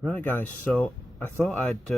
Right guys, so I thought I'd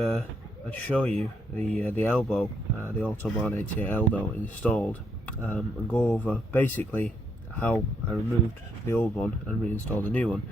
show you the elbow, the Autobahn88 elbow installed, and go over basically how I removed the old one and reinstalled the new one.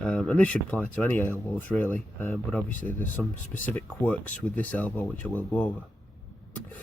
And this should apply to any elbows really, but obviously there's some specific quirks with this elbow which I will go over.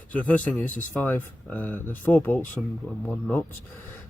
So the first thing is there's 4 bolts and 1 nut.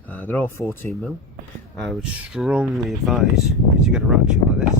They're all 14mm. I would strongly advise you to get a ratchet like this.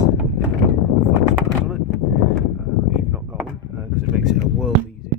Because it makes it a world easy.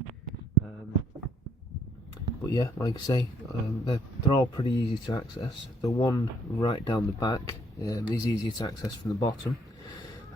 But yeah, like I say, they're all pretty easy to access. The one right down the back is easier to access from the bottom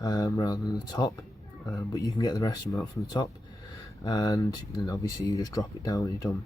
rather than the top, but you can get the rest of them out from the top, and then obviously you just drop it down and you're done.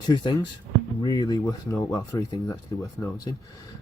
2 things really worth noting, well 3 things actually worth noting.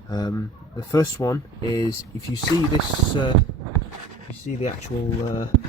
The first one is, if you see this, you see the actual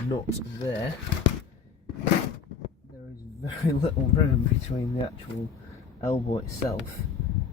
nut there, there is very little room between the actual elbow itself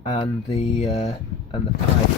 and the pipe,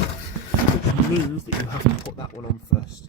which means that you have to put that one on first.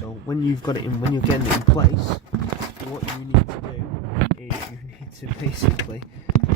So when you've got it in, when you're getting it in place, what you need to do is you need to basically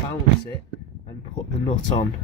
balance it and put the nut on.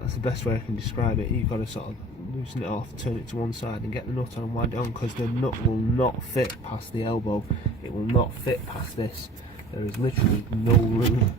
That's the best way I can describe it. You've got to sort of loosen it off, turn it to one side and get the nut on and wind it on, because the nut will not fit past the elbow. It will not fit past this. There is literally no room.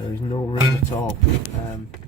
There is no room at all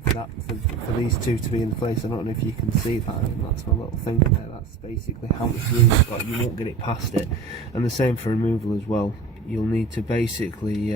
for these two to be in place. I don't know if you can see that. That's my little finger there. That's basically how much room it's got. You won't get it past it. And the same for removal as well. You'll need to basically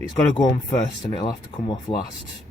it's got to go on first and it'll have to come off last,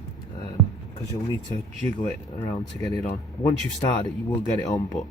because you'll need to jiggle it around to get it on. Once you've started it, you will get it on, but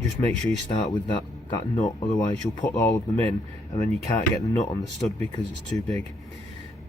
just make sure you start with that nut, otherwise you'll put all of them in and then you can't get the nut on the stud because it's too big.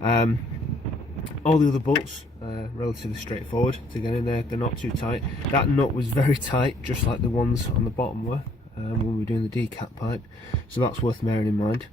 All the other bolts are relatively straightforward to get in there. They're not too tight. That nut was very tight, just like the ones on the bottom were when we were doing the decat pipe, so that's worth bearing in mind.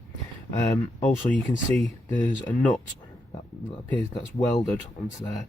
Also, you can see there's a nut that appears that's welded onto there.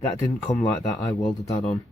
That didn't come like that. I welded that on.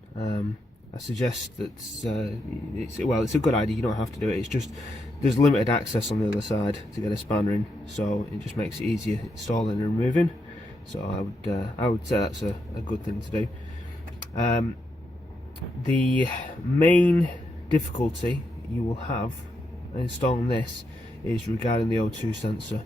I suggest that it's a good idea. You don't have to do it. It's just there's limited access on the other side to get a spanner in, so it just makes it easier installing and removing. So I would say that's a good thing to do. The main difficulty you will have installing this is regarding the O2 sensor.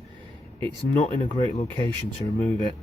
It's not in a great location to remove it.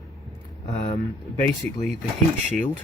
Basically, the heat shield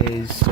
is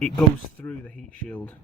it goes through the heat shield,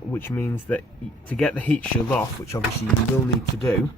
which means that to get the heat shield off, which obviously you will need to do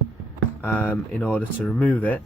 in order to remove it,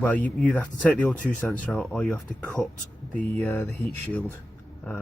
well, you either have to take the O2 sensor out or you have to cut the heat shield,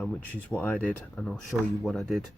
which is what I did, and I'll show you what I did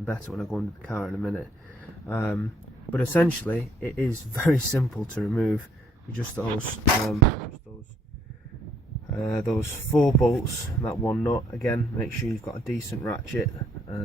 better when I go into the car in a minute. But essentially it is very simple to remove. Just those 4 bolts, that 1 nut. Again, make sure you've got a decent ratchet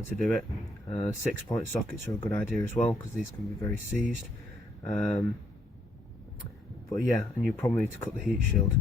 to do it. 6-point sockets are a good idea as well, because these can be very seized. But yeah, and you probably need to cut the heat shield.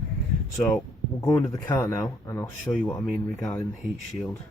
So we'll go into the car now and I'll show you what I mean regarding the heat shield.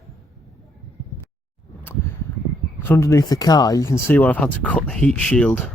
So underneath the car you can see where I've had to cut the heat shield.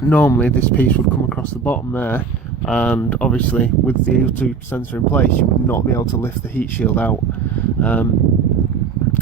Normally this piece would come across the bottom there, and obviously with the O2 sensor in place you would not be able to lift the heat shield out.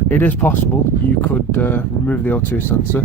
It is possible you could remove the O2 sensor,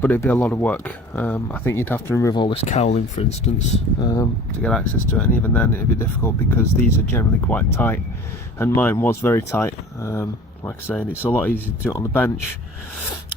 but it'd be a lot of work. I think you'd have to remove all this cowling, for instance, to get access to it, and even then it'd be difficult because these are generally quite tight, and mine was very tight. Like I say, and it's a lot easier to do it on the bench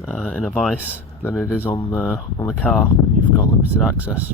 in a vise than it is on the car when you've got limited access.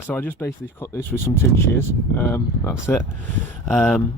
So I just basically cut this with some tin shears. That's it, and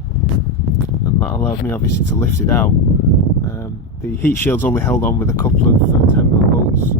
that allowed me obviously to lift it out. The heat shield's only held on with a couple of 10mm bolts,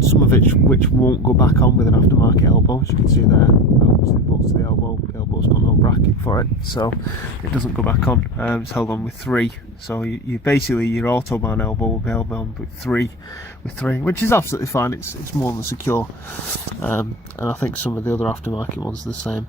some of which won't go back on with an aftermarket elbow, as you can see there. Obviously the bolts to the elbow's got no bracket for it, so it doesn't go back on. It's held on with 3, so you basically, your Autobahn elbow will be held on with three, which is absolutely fine. It's more than secure, and I think some of the other aftermarket ones are the same.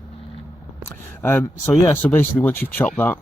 So yeah, so basically once you've chopped that,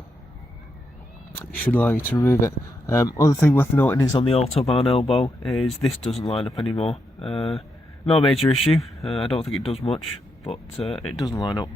it should allow you to remove it. Other thing worth noting is on the Autobahn elbow is this doesn't line up anymore. Not a major issue, I don't think it does much, but it doesn't line up.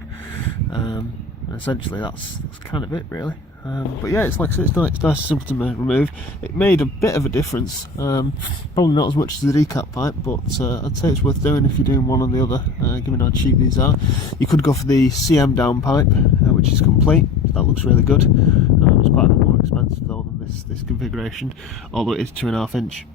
Essentially that's kind of it really. But yeah, it's like I said, it's nice and simple to remove. It made a bit of a difference, probably not as much as the decap pipe, but I'd say it's worth doing if you're doing one or the other, given how cheap these are. You could go for the CM down pipe, which is complete. That looks really good. It's quite a bit more expensive though than this configuration, although it is 2.5 inch.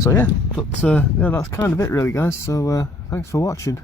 So yeah, but yeah, that's kind of it really, guys. So thanks for watching.